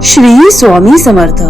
श्री स्वामी समर्थ.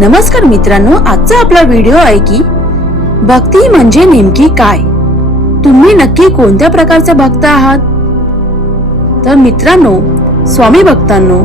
नमस्कार मित्रांनो, आजचा आपला व्हिडिओ आहे की भक्ती म्हणजे नेमकी काय. तुम्ही नक्की कोणत्या प्रकारचे भक्त आहात? तर मित्रांनो, स्वामी भक्तांनो,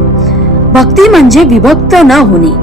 भक्ती म्हणजे विभक्त न होणे.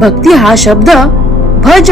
भक्ती हा शब्द भज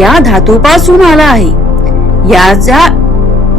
या धातूपासून आला आहे.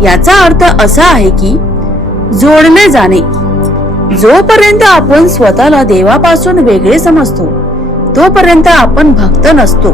याचा अर्थ असा आहे की जोडले जाणे. जोपर्यंत आपण स्वतःला देवापासून वेगळे समजतो तोपर्यंत आपण भक्त नसतो.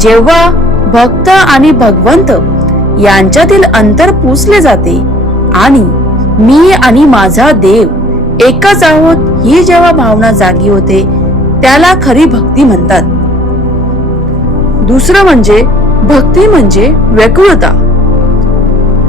जेव्हा भक्त आणि भगवंत यांच्यातील अंतर पुसले जाते आणि मी आणि माझा देव एकच आहोत ही जेव्हा भावना जागी होते त्याला खरी भक्ती म्हणतात. दुसरं म्हणजे भक्ती म्हणजे व्याकुळता.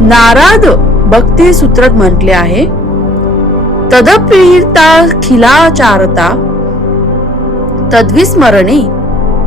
नारद भक्ती सूत्रात म्हटले आहे, तदप्रीता खिलाचारता तद्विस्मरणे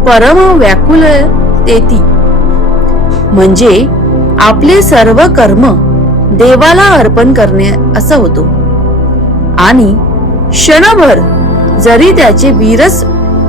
परम व्याकुलतेती. म्हणजे आपले सर्व कर्म देवाला अर्पण करणे असं होतो आणि क्षणभर जरी त्याचे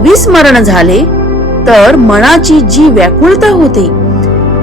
विस्मरण झाले तर मनाची जी व्याकुलता होते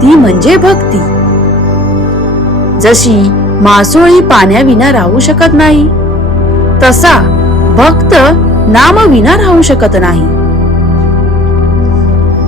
ती म्हणजे भक्ती. जशी मासोळी पाण्याविना राहू शकत नाही तसा भक्त नाम विना राहू शकत नाही.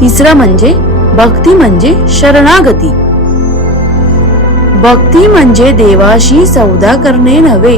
तिसरं म्हणजे भक्ती म्हणजे शरणागती. भक्ती म्हणजे देवाशी सौदा करणे नव्हे.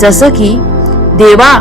जसं की देवा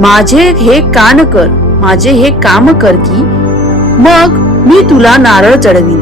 माझे हे काम कर की मग मी तुला नारळ चढवीन,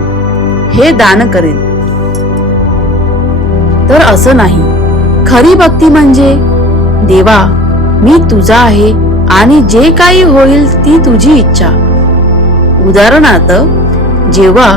हे दान करेन. तर असं नाही. खरी भक्ती म्हणजे देवा मी तुझा आहे आणि जे काही होईल ती तुझी इच्छा. उदाहरणार्थ, जेव्हा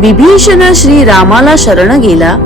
विभीषण श्री रामाला शरण गेला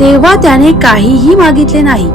तेव्हा त्याने काहीही मागितले नाही.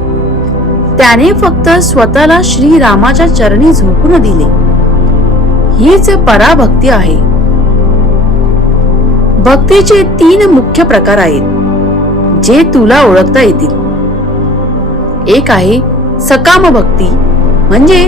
त्याने फक्त स्वतःला श्री रामाच्या चरणी झोकून दिले. हीच पराभक्ती आहे. भक्तीचे 3 मुख्य प्रकार आहेत जे तुला ओळखता येतील. एक आहे सकाम भक्ती, म्हणजे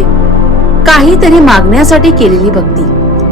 काहीतरी मागण्यासाठी केलेली भक्ती.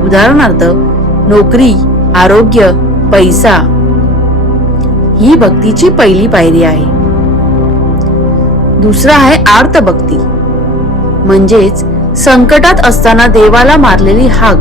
उदाहरणार्थ नोकरी, आरोग्य, पैसा. ही भक्तीची पहिली पायरी आहे. दुसरा आहे आर्त भक्ती, म्हणजेच संकटात असताना देवाला मारलेली हाक.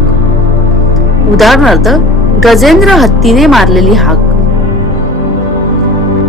उदाहरणार्थ गजेंद्र हत्तीने मारलेली हाक.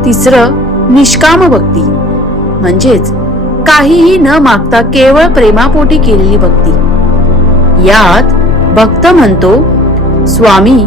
तिसरं निष्काम भक्ती, म्हणजेच काहीही न मागता केवळ प्रेमापोटी केलेली भक्ती. यात भक्त म्हणतो, स्वामी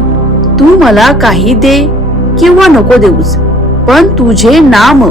तू मला काही दे किंवा नको देऊस, पण तुझे नाम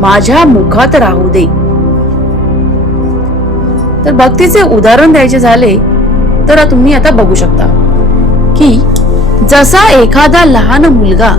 माझ्या मुखात राहू दे. तर भक्तीचे उदाहरण द्यायचे झाले तर तुम्ही आता बघू शकता की जसा एखादा लहान मुलगा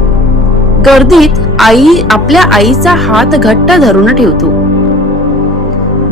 गर्दीत आपल्या आईचा हात घट्ट धरून ठेवतो.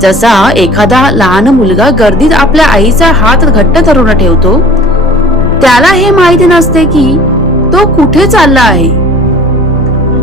जसा एखादा लहान मुलगा गर्दीत आपल्या आईचा हात घट्ट धरून ठेवतो, त्याला हे माहिती नसते की तो कुठे चालला आहे,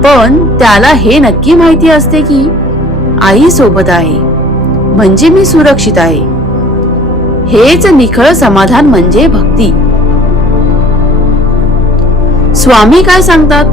पण त्याला हे नक्की माहिती असते की आई सोबत आहे, म्हणजे मी सुरक्षित आहे. हेच निखळ समाधान म्हणजे भक्ती. स्वामी काय सांगतात?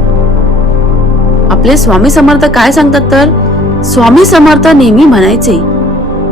आपले स्वामी समर्थ काय सांगतात? तर स्वामी समर्थ नेहमी म्हणायचे,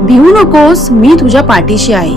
भिवू नकोस, मी तुझ्या पाठीशी आहे.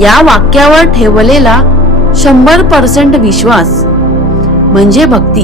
या वाक्यावर ठेवलेला 100% विश्वास म्हणजे भक्ती.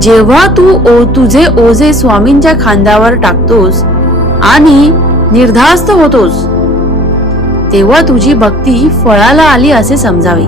जेव्हा तू तुझे ओझे स्वामींच्या खांद्यावर टाकतोस आणि निर्धास्त होतोस तेव्हा तुझी भक्ती फळाला आली असे समजावे.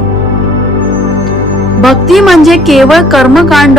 भक्ती म्हणजे केवळ कर्मकांड,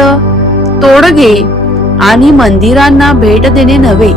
तोडगे आणि मंदिरांना भेट देणे नव्हे,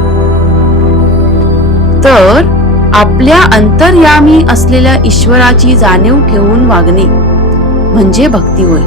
तर आपल्या अंतर्यामी असलेल्या ईश्वराची जाणीव ठेवून वागणे म्हणजे भक्ती होय.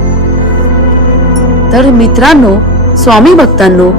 तर मित्रांनो, स्वामी भक्तांनो,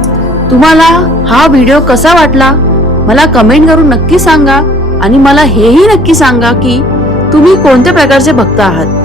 तुम्हाला हा व्हिडिओ कसा वाटला मला कमेंट करून नक्की सांगा आणि मला हेही नक्की सांगा की तुम्ही कोणत्या प्रकारचे भक्त आहात.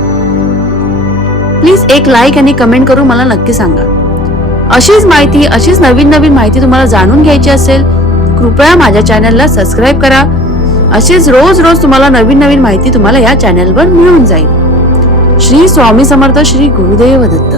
प्लीज एक लाईक आणि कमेंट करून मला नक्की सांगा. अशीच नवीन माहिती तुम्हाला जाणून घ्यायची असेल कृपया माझ्या चॅनलला सबस्क्राईब करा अशीच रोज रोज तुम्हाला नवीन नवीन माहिती तुम्हाला या चॅनलवर मिळून जाईल. श्री स्वामी समर्थ, श्री गुरुदेव दत्त.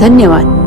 धन्यवाद.